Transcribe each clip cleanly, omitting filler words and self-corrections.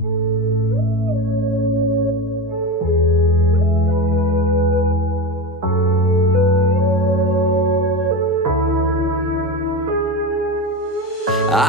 I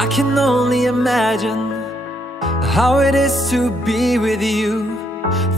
can only imagine how it is to be with you.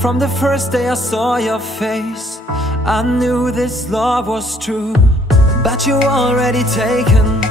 From the first day I saw your face, I knew this love was true. But you already taken,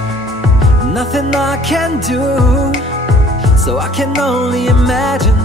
nothing I can do. So I can only imagine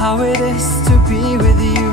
how it is to be with you.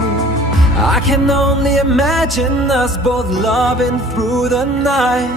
I can only imagine us both loving through the night.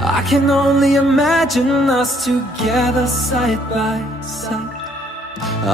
I can only imagine us together side by side.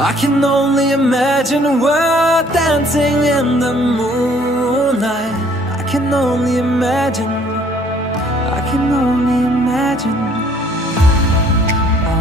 I can only imagine we're dancing in the moonlight. I can only imagine, I can only imagine.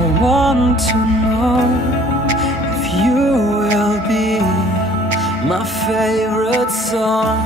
I want to know if you will be my favorite song,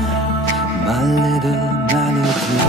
my little melody.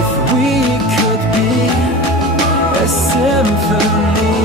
If we could be a symphony,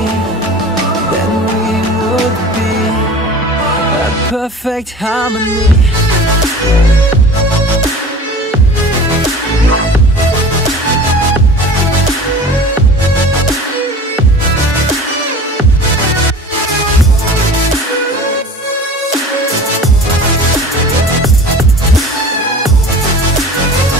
then we would be a perfect harmony.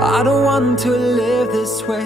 I don't want to live this way.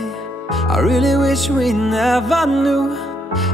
I really wish we never knew.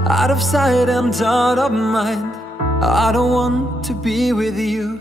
Out of sight and out of mind, I don't want to be with you.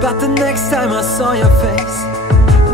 But the next time I saw your face,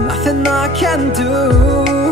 nothing I can do.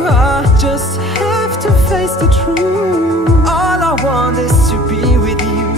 I just have to face the truth. All I want is to be with you.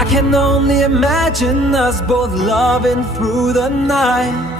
I can only imagine us both loving through the night.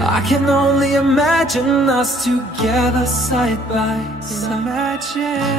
I can only imagine us together side by side.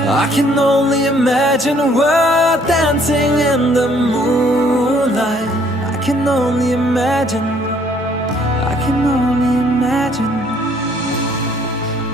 I can only imagine we're dancing in the moonlight. I can only imagine, I can only imagine.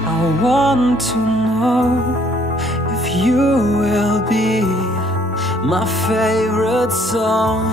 I want to know if you will be my favorite song,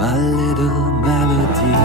my little melody.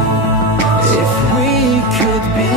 If we could be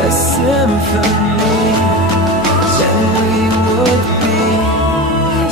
a symphony, then we would be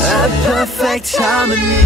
a perfect harmony.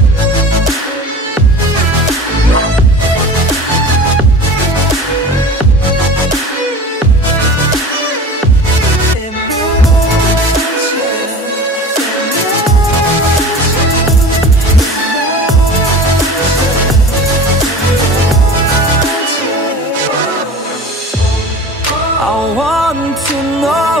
I want to know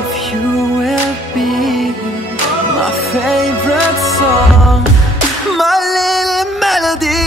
if you will be my favorite song, my little melody.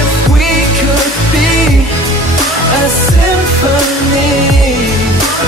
If we could be a symphony,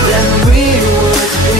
then we would be.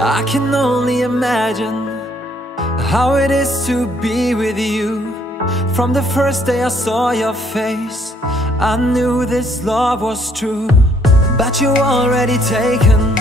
I can only imagine how it is to be with you. From the first day I saw your face, I knew this love was true. But you already taken,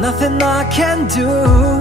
nothing I can do.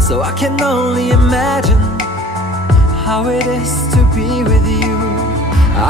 So I can only imagine how it is to be with you.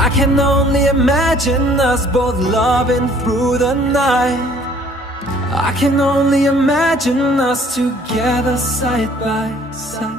I can only imagine us both loving through the night. I can only imagine us together side by side.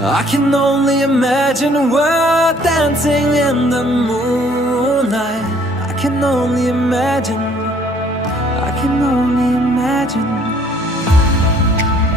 I can only imagine we're dancing in the moonlight. I can only imagine, I can only imagine.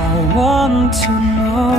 I want to know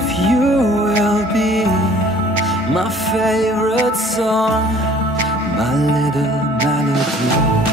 if you will be my favorite song, my little melody.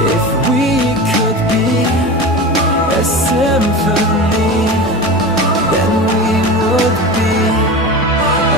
If we could be a symphony, then we would be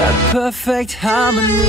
a perfect harmony.